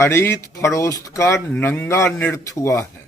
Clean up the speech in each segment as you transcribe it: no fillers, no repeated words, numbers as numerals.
खरीद फरोख्त का नंगा नृत्य हुआ है।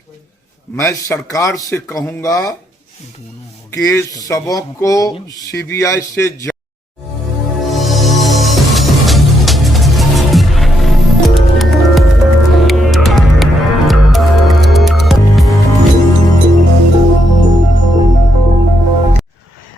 मैं सरकार से कहूंगा कि सबों को सीबीआई से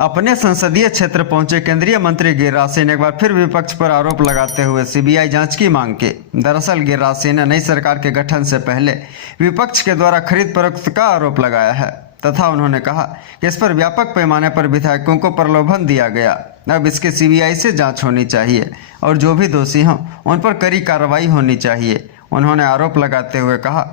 अपने संसदीय क्षेत्र पहुंचे केंद्रीय मंत्री गिरिराज सिंह ने एक बार फिर विपक्ष पर आरोप लगाते हुए सीबीआई जांच की मांग की। दरअसल गिरिराज सिंह ने नई सरकार के गठन से पहले विपक्ष के द्वारा खरीद फरोख्त का आरोप लगाया है तथा उन्होंने कहा कि इस पर व्यापक पैमाने पर विधायकों को प्रलोभन दिया गया। अब इसकी सीबीआई से जांच होनी चाहिए और जो भी दोषी हों उन पर कड़ी कार्रवाई होनी चाहिए। उन्होंने आरोप लगाते हुए कहा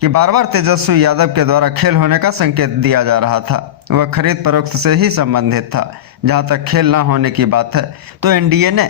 कि बार बार तेजस्वी यादव के द्वारा खेल होने का संकेत दिया जा रहा था, वह खरीद फरोख्त से ही संबंधित था। जहां तक खेल ना होने की बात है तो एनडीए ने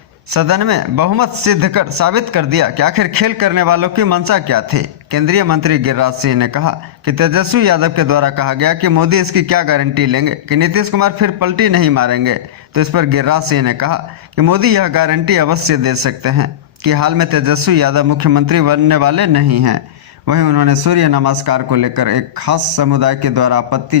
सदन में बहुमत सिद्ध कर साबित कर दिया कि आखिर खेल करने वालों की मंशा क्या थी। केंद्रीय मंत्री गिरिराज सिंह ने कहा कि तेजस्वी यादव के द्वारा कहा गया कि मोदी इसकी क्या गारंटी लेंगे कि नीतीश कुमार फिर पलटी नहीं मारेंगे, तो इस पर गिरिराज सिंह ने कहा कि मोदी यह गारंटी अवश्य दे सकते हैं कि हाल में तेजस्वी यादव मुख्यमंत्री बनने वाले नहीं हैं। वहीं उन्होंने सूर्य नमस्कार को लेकर एक खास समुदाय के द्वारा आपत्ति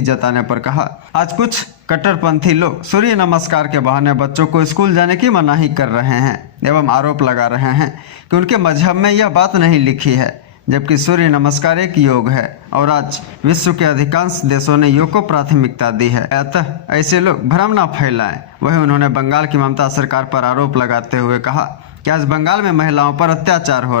जताने पर कहा, आज कुछ कट्टरपंथी लोग सूर्य नमस्कार के बहाने बच्चों को स्कूल जाने की मनाही कर रहे हैं एवं आरोप लगा रहे हैं कि उनके मजहब में यह बात नहीं लिखी है, जबकि सूर्य नमस्कार एक योग है और आज विश्व के अधिकांश देशों ने योग को प्राथमिकता दी है, अतः ऐसे लोग भ्रम न फैलाएं। वहीं उन्होंने बंगाल की ममता सरकार पर आरोप लगाते हुए कहा कि आज बंगाल में महिलाओं पर अत्याचार हो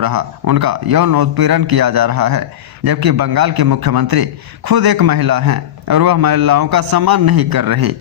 रहा, उनका यौन उत्पीड़न किया जा रहा है, जबकि बंगाल के मुख्यमंत्री खुद एक महिला हैं और वह महिलाओं का सम्मान नहीं कर रही।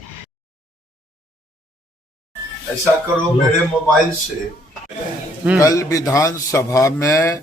ऐसा करो मेरे मोबाइल से, कल विधानसभा में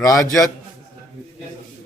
राजद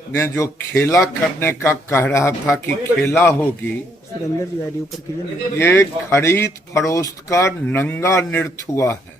ने जो खेला करने का कह रहा था कि खेला होगी, ये खरीद फरोख्त का नंगा नृत्य हुआ है।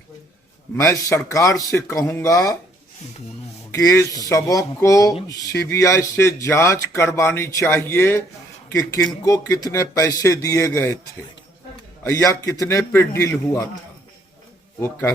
मैं सरकार से कहूंगा कि सबों को सीबीआई से जांच करवानी चाहिए कि किनको कितने पैसे दिए गए थे या कितने पे डील हुआ था।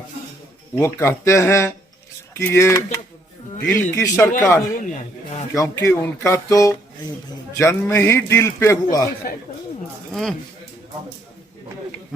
वो कहते हैं कि ये डील की सरकार, क्योंकि उनका तो जन्म ही डील पे हुआ है।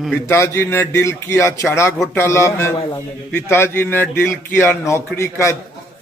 पिताजी ने डील किया चारा घोटाला में, पिताजी ने डील किया नौकरी का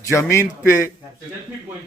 जमीन पे।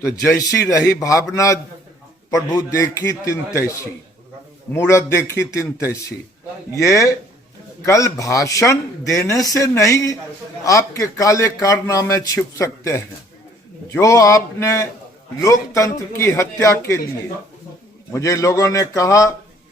तो जैसी रही भावना प्रभु देखी तिन तैसी, मूरत देखी तिन तैसी। ये कल भाषण देने से नहीं आपके काले कारनामे छिप सकते हैं। जो आपने लोकतंत्र की हत्या के लिए, मुझे लोगों ने कहा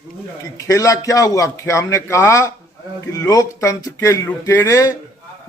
कि खेला क्या हुआ, हमने कहा कि लोकतंत्र के लुटेरे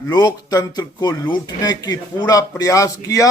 लोकतंत्र को लूटने की पूरा प्रयास किया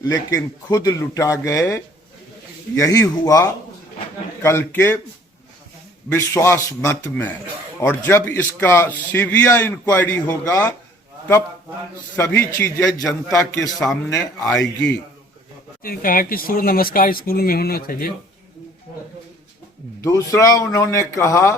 लेकिन खुद लुटा गए। यही हुआ कल के विश्वास मत में, और जब इसका सीबीआई इंक्वायरी होगा तब सभी चीजें जनता के सामने आएगी। कहा कि सूर्य नमस्कार स्कूल में होना चाहिए। दूसरा उन्होंने कहा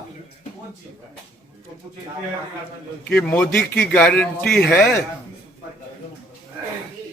कि मोदी की गारंटी है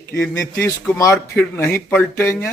कि नीतीश कुमार फिर नहीं पलटेंगे।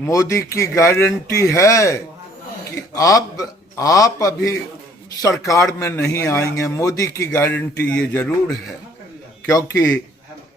मोदी की गारंटी है कि आप अभी सरकार में नहीं आएंगे। मोदी की गारंटी ये जरूर है, क्योंकि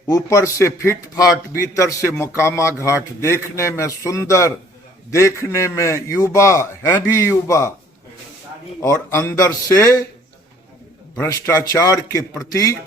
ऊपर से फिट फाट, भीतर से मुकामा घाट, देखने में सुंदर, देखने में युवा है भी युवा, और अंदर से भ्रष्टाचार के प्रतीक,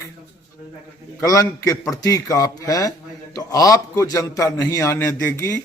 कलंक के प्रतीक आप हैं। तो आपको जनता नहीं आने देगी।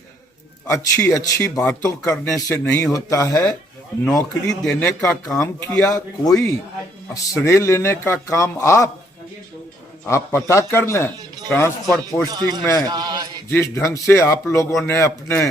अच्छी अच्छी बातों करने से नहीं होता है। नौकरी देने का काम किया कोई, श्रेय लेने का काम आप पता कर लें। ट्रांसफर पोस्टिंग में जिस ढंग से आप लोगों ने अपने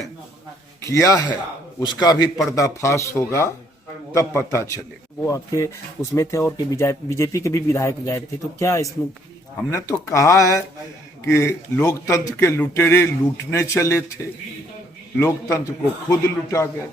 किया है उसका भी पर्दाफाश होगा, तब पता चलेगा। वो आपके उसमें थे और बीजेपी के भी विधायक गए थे, तो क्या इसमें? हमने तो कहा है कि लोकतंत्र के लुटेरे लूटने चले थे, लोकतंत्र को खुद लुटा गए।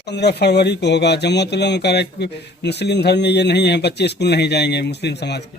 15 फरवरी को होगा। जमात उलमा में कह रहा है कि मुस्लिम धर्म में ये नहीं है, बच्चे स्कूल नहीं जाएंगे मुस्लिम समाज के।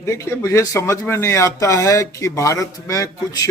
देखिए, मुझे समझ में नहीं आता है कि भारत में कुछ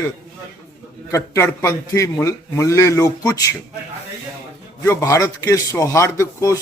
कट्टरपंथी मुल्ले लोग कुछ जो भारत के सौहार्द को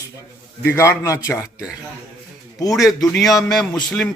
बिगाड़ना चाहते हैं। पूरे दुनिया में मुस्लिम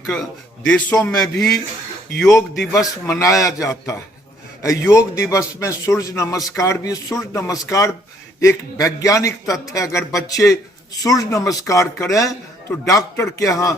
देशों में भी योग दिवस मनाया जाता है। योग दिवस में सूर्य नमस्कार भी, सूर्य नमस्कार एक वैज्ञानिक तथ्य है। अगर बच्चे सूर्य नमस्कार करें तो डॉक्टर के यहाँ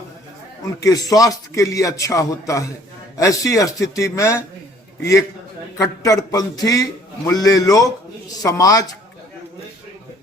उनके स्वास्थ्य के लिए अच्छा होता है। ऐसी स्थिति में ये कट्टरपंथी मुल्ले लोग समाज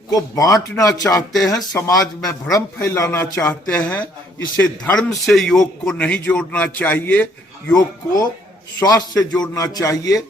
को बांटना चाहते हैं, समाज में भ्रम फैलाना चाहते हैं। इसे धर्म से योग को नहीं जोड़ना चाहिए, योग को स्वास्थ्य से जोड़ना चाहिए।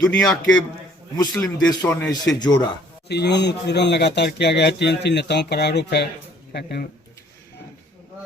दुनिया के मुस्लिम देशों ने इसे जोड़ा। यौन उत्पीड़न लगातार किया गया है, टीएमसी नेताओं पर आरोप है, क्या कहें?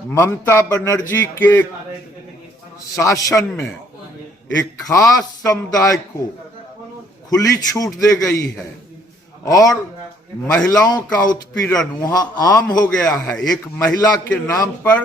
ममता बनर्जी के शासन में एक खास समुदाय को खुली छूट दे गई है और महिलाओं का उत्पीड़न वहां आम हो गया है। एक महिला के नाम पर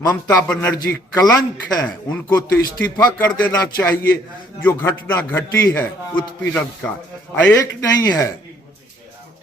ममता बनर्जी कलंक है, उनको तो इस्तीफा कर देना चाहिए। जो घटना घटी है उत्पीड़न का, एक नहीं है,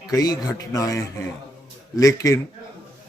कई घटनाएं हैं, लेकिन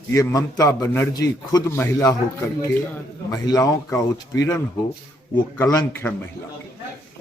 ये ममता बनर्जी खुद महिला होकर के महिलाओं का उत्पीड़न हो, वो कलंक है महिला के।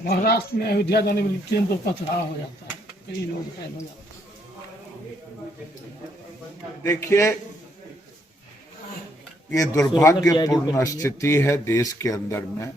महाराष्ट्र में अयोध्या जाने वाली ट्रेन पर पथराव हो जाता है, कई लोग घायल हो जाते हैं। देखिए, ये दुर्भाग्यपूर्ण स्थिति है देश के अंदर में।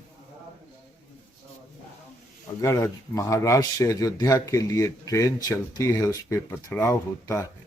अगर महाराष्ट्र से अयोध्या के लिए ट्रेन चलती है, उस पे पथराव होता है,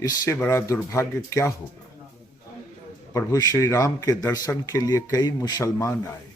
इससे बड़ा दुर्भाग्य क्या होगा। प्रभु श्री राम के दर्शन के लिए कई मुसलमान आए।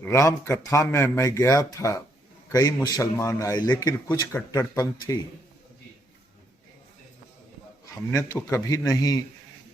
राम कथा में मैं गया था, कई मुसलमान आए, लेकिन कुछ कट्टरपंथी, हमने तो कभी नहीं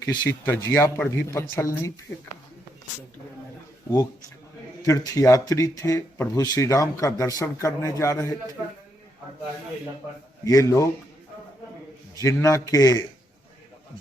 किसी तजिया पर भी पत्थर नहीं फेंका। वो तीर्थयात्री थे, प्रभु श्री राम का दर्शन करने जा रहे थे। ये लोग जिन्ना के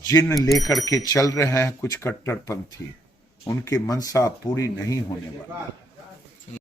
जिन लेकर के चल रहे हैं कुछ कट्टरपंथी, उनकी मनसा पूरी नहीं होने वाली।